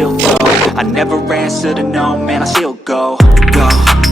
still go. I never answer to no, man, I still go. Go,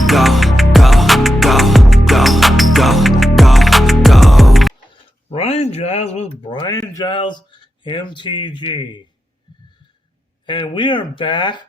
go, go, go, go, go, go, go. Brian Giles with Brian Giles MTG. And we are back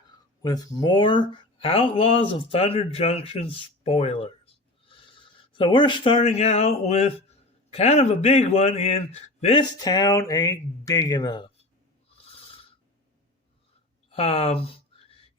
with more Outlaws of Thunder Junction spoilers. So we're starting out with kind of a big one in This Town Ain't Big Enough.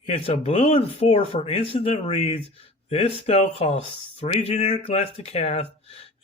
It's a blue and 4 for an instant that reads, this spell costs 3 generic less to cast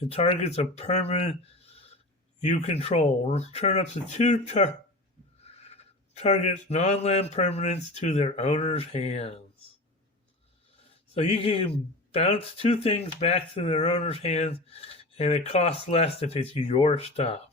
and targets a permanent you control. Return up to 2 targets non-land permanents to their owner's hands. So you can bounce 2 things back to their owner's hands, and it costs less if it's your stuff.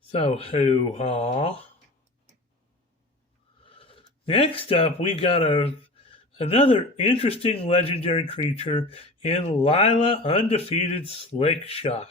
So, hoo-ha. Next up, we got another interesting legendary creature in Lila Undefeated Slick Shot.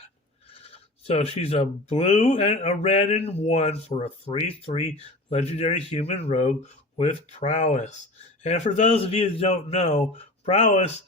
So she's a blue and a red and 1 for a 3/3 legendary human rogue with prowess. And for those of you that don't know, prowess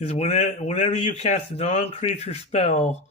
is whenever you cast a non-creature spell,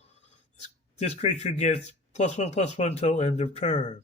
this creature gets +1/+1 till end of turn.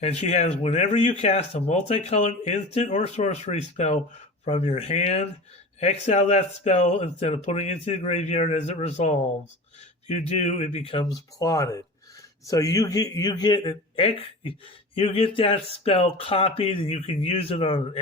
And she has, whenever you cast a multicolored instant or sorcery spell from your hand, exile that spell instead of putting it into the graveyard as it resolves. If you do, it becomes plotted. So you get that spell copied, and you can use it on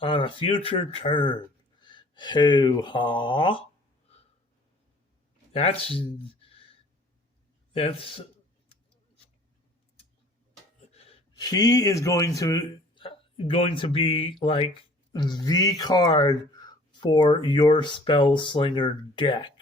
a future turn. Hoo-ha! That's she is going to be like the card for your spell slinger deck.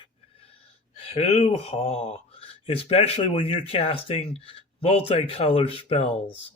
Hoo-ha! Especially when you're casting multicolor spells.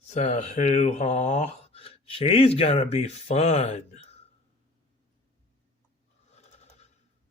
So hoo-ha! She's gonna be fun.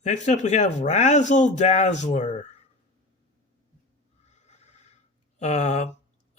Next up, we have Razzle Dazzler. A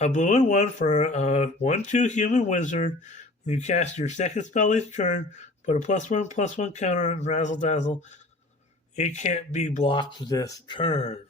blue and 1 for a 1/2 human wizard. When you cast your second spell each turn, put a +1/+1 counter on Razzle Dazzle. It can't be blocked this turn.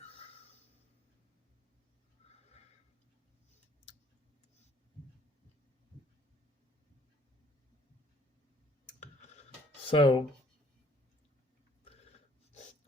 So,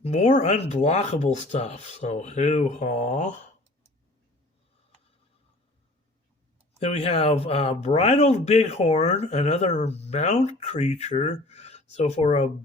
more unblockable stuff. So, hoo-ha. Then we have Bridled Bighorn, another mount creature. So for a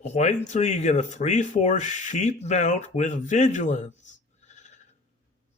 white and 3, you get a 3/4 sheep mount with vigilance.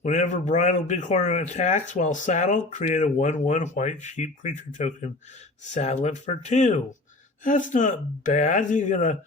Whenever Bridled Bighorn attacks while saddled, create a 1/1 white sheep creature token. Saddle it for 2. That's not bad. You get a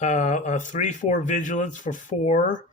3/4 vigilance for 4.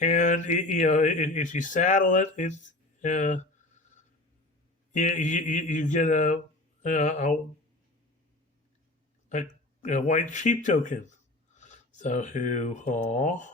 And if you saddle it, it's you get a white sheep token. So hoo-ha.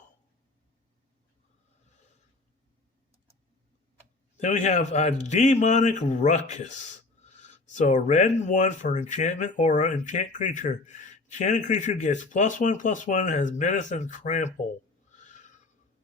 Then we have a Demonic Ruckus. So a red and 1 for an enchantment aura, enchant creature. Enchanted creature gets +1/+1, has menace and trample.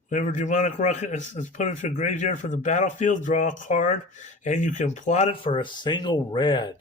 Whenever Demonic Ruckus is put into a graveyard from the battlefield, draw a card, and you can plot it for a single red.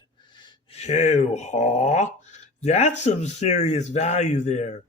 Hoo-ha! That's some serious value there.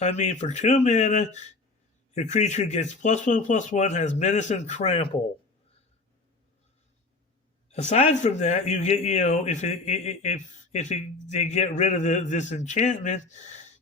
I mean, for 2 mana, your creature gets +1/+1, has menace and trample. Aside from that, you get, if they get rid of this enchantment,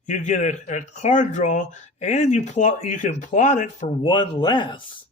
you get a card draw, and you can plot it for 1 less.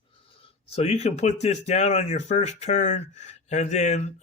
So you can put this down on your first turn, and then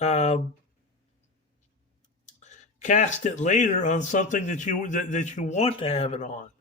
cast it later on something that you want to have it on.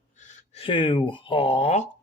Hoo-ha!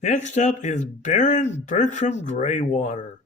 Next up is Baron Bertram Greywater.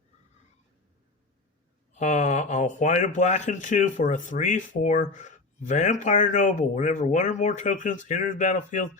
A white, a black, and 2 for a 3/4 vampire noble. Whenever one or more tokens enter the battlefield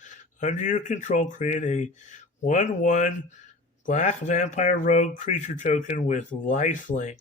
under your control, create a 1/1 black vampire rogue creature token with lifelink.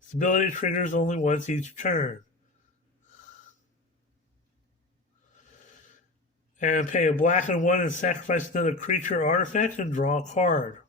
This ability triggers only once each turn. And pay a black and 1 and sacrifice another creature artifact and draw a card.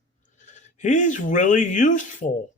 He's really useful.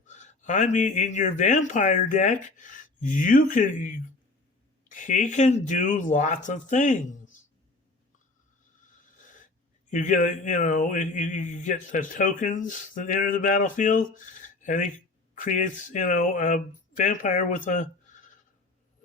I mean, in your vampire deck, he can do lots of things. You get the tokens that enter the battlefield, and he creates, a vampire with a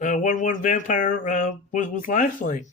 1/1 vampire with lifelink,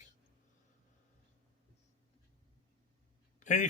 and you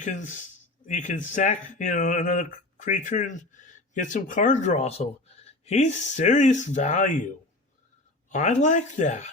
can sack, another creature and get some card draw. So he's serious value. I like that.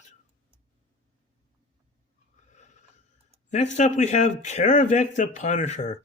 Next up, we have Karavik the Punisher.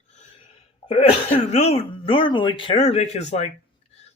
No, normally Karavik is like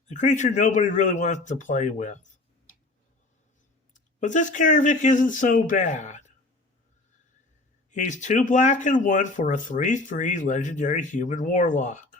the creature nobody really wants to play with. But this Karavik isn't so bad. He's 2 black and 1 for a 3/3 legendary human warlock.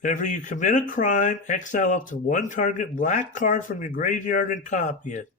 Whenever you commit a crime, exile up to 1 target black card from your graveyard and copy it.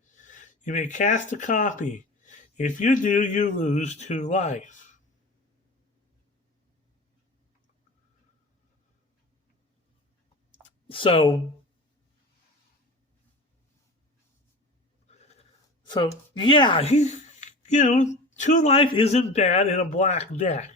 You may cast a copy. If you do, you lose 2 life. So yeah, 2 life isn't bad in a black deck.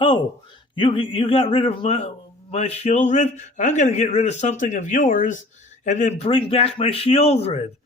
Oh, you got rid of my Shieldred? I'm going to get rid of something of yours and then bring back my Shieldred.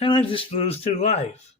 And I just lose 2 life.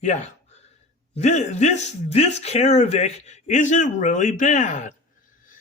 Yeah. This Karavik isn't really bad.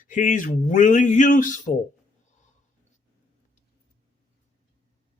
He's really useful.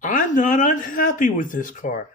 I'm not unhappy with this card.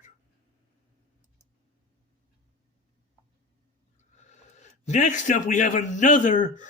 Next up, we have another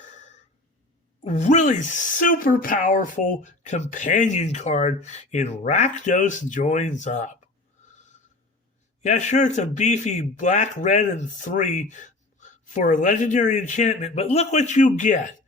really super powerful companion card in Rakdos Joins Up. Yeah, sure, it's a beefy black, red, and 3 for a legendary enchantment, but look what you get.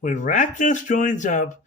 When Rakdos Joins Up,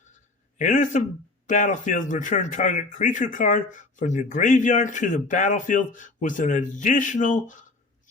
enters the battlefield, return target creature card from your graveyard to the battlefield with an additional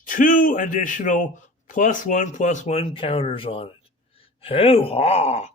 2 additional +1/+1 counters on it. Hoo-ha!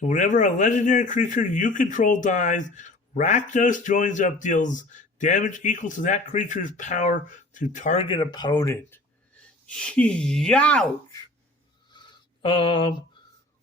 Whenever a legendary creature you control dies, Rakdos Joins Up deals damage equal to that creature's power to target opponent. Youch!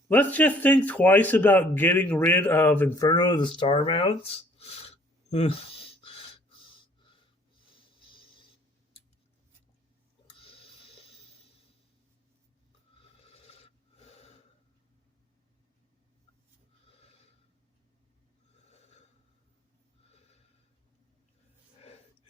Let's just think twice about getting rid of Inferno of the Starmounts.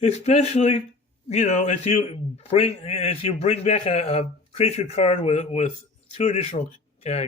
Especially, if you bring back a creature card with 2 additional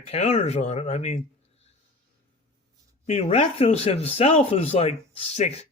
counters on it. I mean, Rakdos himself is like 6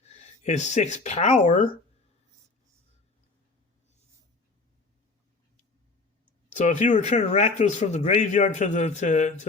power. So if you return Rakdos from the graveyard to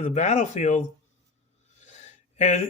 the battlefield, and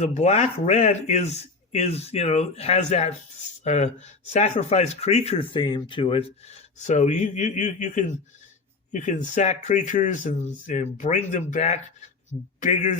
the black red is has that sacrifice creature theme to it, so you can sack creatures and bring them back bigger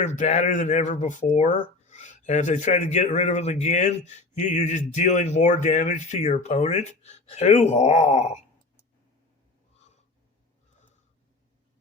and badder than ever before. And if they try to get rid of them again, you're just dealing more damage to your opponent. Hoo-ha!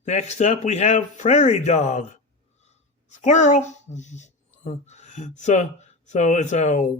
Next up, we have Prairie Dog. Squirrel. So it's a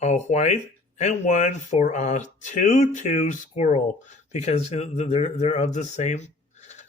white and 1 for a 2/2 squirrel, because they're of the same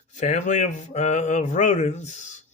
family of rodents.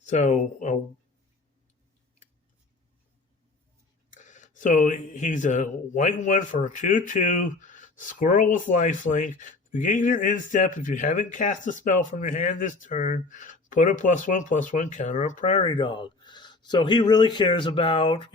So he's a white and 1 for a 2/2 squirrel with lifelink. Beginning your end step, if you haven't cast a spell from your hand this turn, put a +1/+1 counter on Prairie Dog. So he really cares about,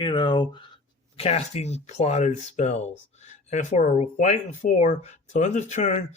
casting plotted spells. And for a white and 4, till end of turn,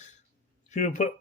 if you put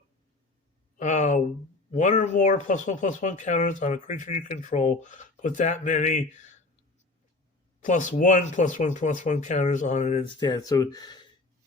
one or more +1/+1 counters on a creature you control, put that many +1/+1/+1 counters on it instead. So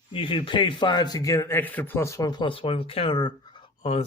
you can pay 5 to get an extra +1/+1 counter on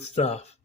stuff.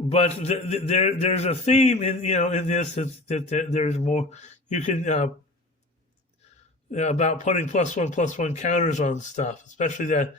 But there's a theme in this that there's more you can about putting +1/+1 counters on stuff, especially that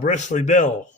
Bristly Bill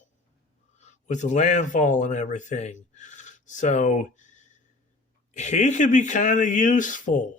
with the landfall and everything. So he could be kind of useful.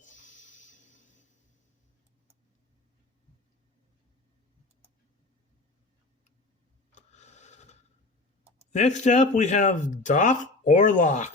Next up, we have Doc Orlock,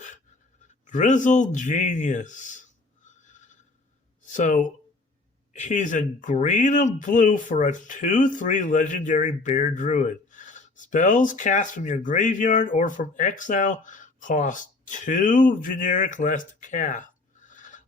Grizzled Genius. So he's a green and blue for a 2/3 legendary bear druid. Spells cast from your graveyard or from exile cost 2 generic less to cast.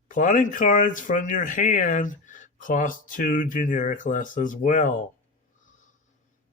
Plotting cards from your hand cost 2 generic less as well.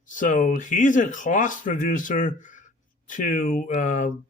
So he's a cost reducer to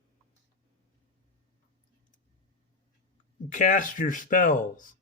cast your spells.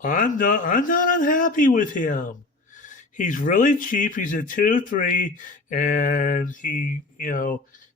I'm not unhappy with him. He's really cheap. He's a 2/3, and he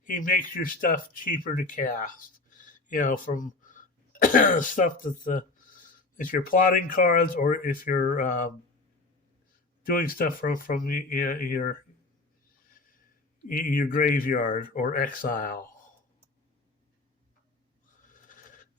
makes your stuff cheaper to cast. From stuff that if you're plotting cards or if you're doing stuff from your graveyard or exile.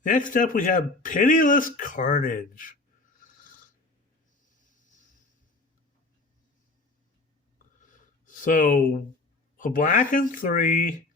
Next up, we have Pitiless Carnage. So, a black and 3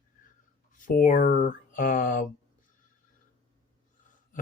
for a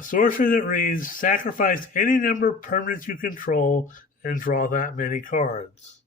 sorcery that reads, sacrifice any number of permanents you control and draw that many cards.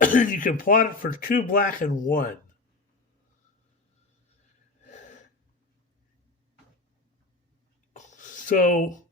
You can plot it for 2 black and 1. So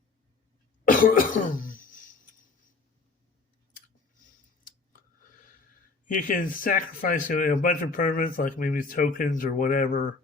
you can sacrifice a bunch of permanents, like maybe tokens or whatever,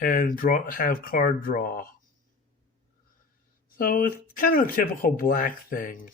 and have card draw. So it's kind of a typical black thing.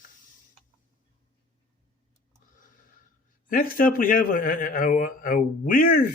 Next up, we have a weird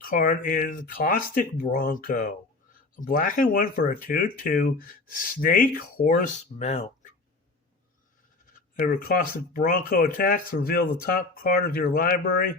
card in Caustic Bronco. A black and 1 for a 2/2 Snake Horse Mount. Whenever Caustic Bronco attacks, reveal the top card of your library.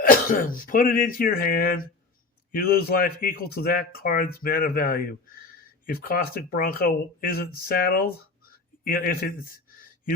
Put it into your hand. You lose life equal to that card's mana value. If Caustic Bronco isn't saddled, you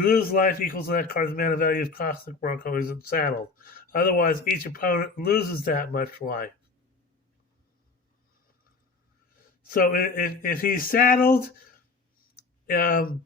lose life equal to that card's mana value if Caustic Bronco isn't saddled. Otherwise, each opponent loses that much life. So if he's saddled, you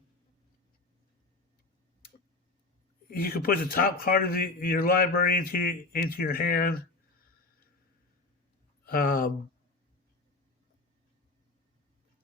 can put the top card of your library into your hand.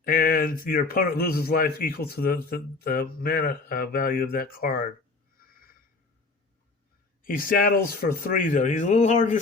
And your opponent loses life equal to the mana value of that card. He saddles for 3, though. He's a little hard to...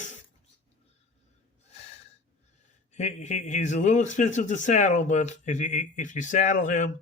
He's a little expensive to saddle, but if you saddle him,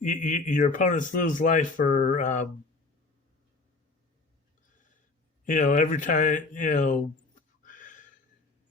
your opponents lose life for every time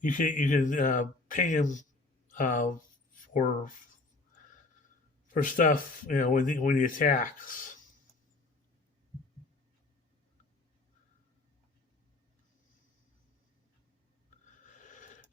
you can ping him for stuff when he attacks.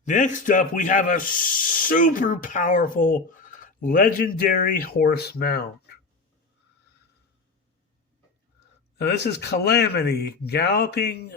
Next up, we have a super powerful legendary horse mount. Now this is Calamity, Galloping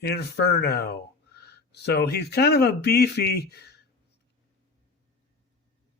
Inferno. So he's kind of a beefy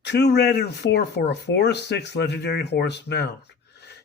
2 red and 4 for a 4/6 legendary horse mount.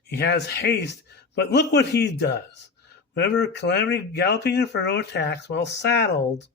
He has haste, but look what he does. Whenever Calamity Galloping Inferno attacks while saddled,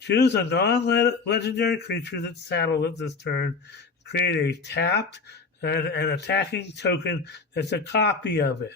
choose a non-legendary creature that's saddled at this turn. Create a tapped and an attacking token that's a copy of it.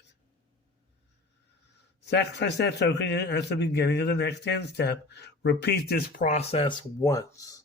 Sacrifice that token at the beginning of the next end step. Repeat this process once.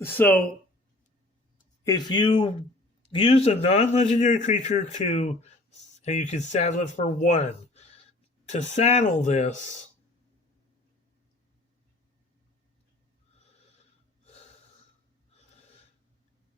So, if you use a non-legendary creature and you can saddle it for 1, to saddle this,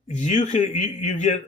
you get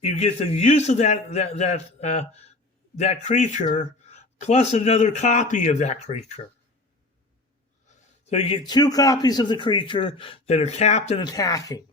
the use of that creature plus another copy of that creature. So you get 2 copies of the creature that are tapped and attacking.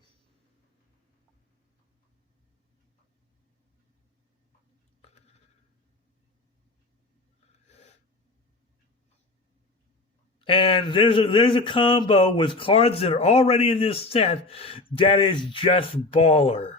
And there's a combo with cards that are already in this set that is just baller.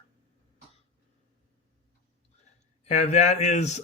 And that is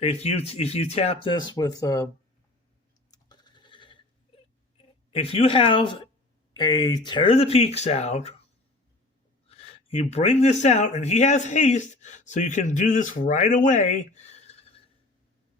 if you tap this with if you have a Terror of the Peaks out, you bring this out, and he has haste, so you can do this right away.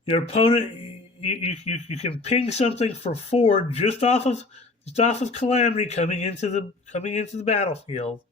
Your opponent, you can ping something for 4 just off of Calamity coming into the battlefield,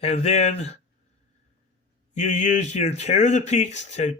and then you use your Terror of the Peaks to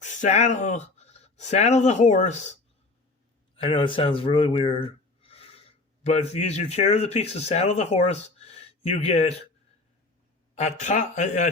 saddle the horse. I know it sounds really weird, but use your Terror of the Peaks to saddle the horse. You get a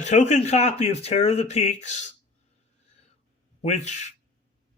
token copy of Terror of the Peaks, which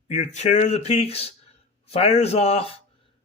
your Terror of the Peaks fires off.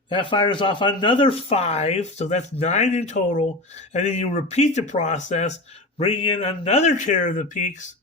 That fires off another 5, so that's 9 in total. And then you repeat the process, bringing in another Terror of the Peaks,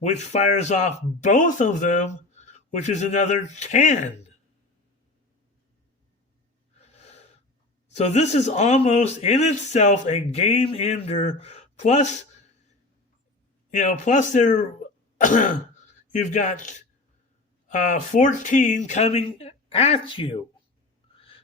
which fires off both of them, which is another 10. So this is almost in itself a game ender. Plus there you've got 14 coming at you.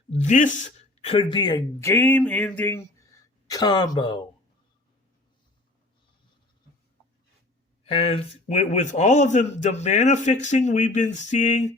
This could be a game-ending combo. And with all of the mana fixing we've been seeing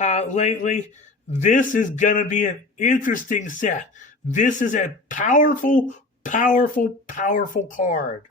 lately, this is going to be an interesting set. This is a powerful, powerful, powerful card.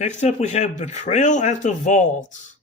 Next up, we have Betrayal at the Vault.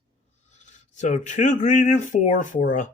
So 2 green and 4 for a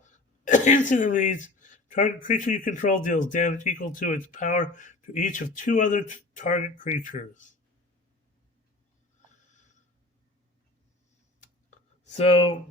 instant leads. Target creature you control deals damage equal to its power to each of 2 other target creatures. So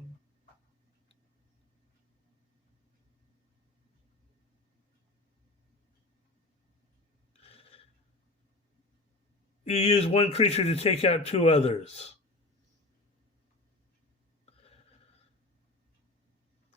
you use 1 creature to take out 2 others.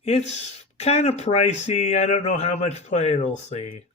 It's kind of pricey. I don't know how much play it'll see.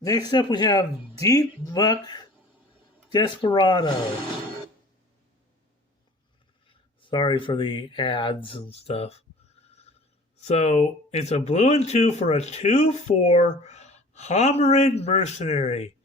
Next up, we have Deep Muck Desperado. Sorry for the ads and stuff. So it's a blue and 2 for a 2/4 Hominid Mercenary.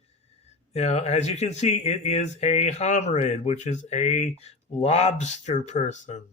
Now, as you can see, it is a hominid, which is a lobster person.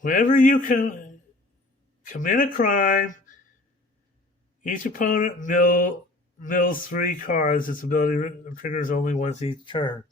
Whenever you commit a crime, each opponent mills 3 cards. Its ability triggers only once each turn.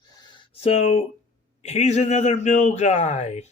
So he's another mill guy,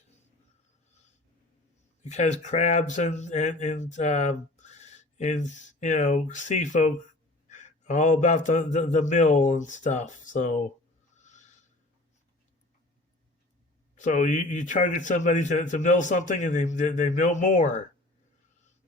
because crabs and sea folk are all about the mill and stuff. So you target somebody to mill something, and they mill more.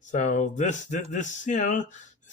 So this is a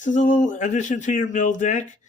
little addition to your mill deck.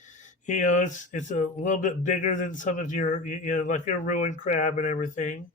it's a little bit bigger than some of your, like your ruined crab and everything.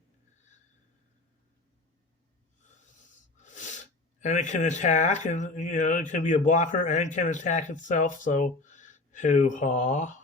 And it can attack, and it can be a blocker and can attack itself. So, hoo-ha.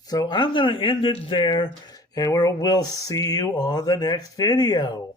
So I'm going to end it there, and we'll see you on the next video.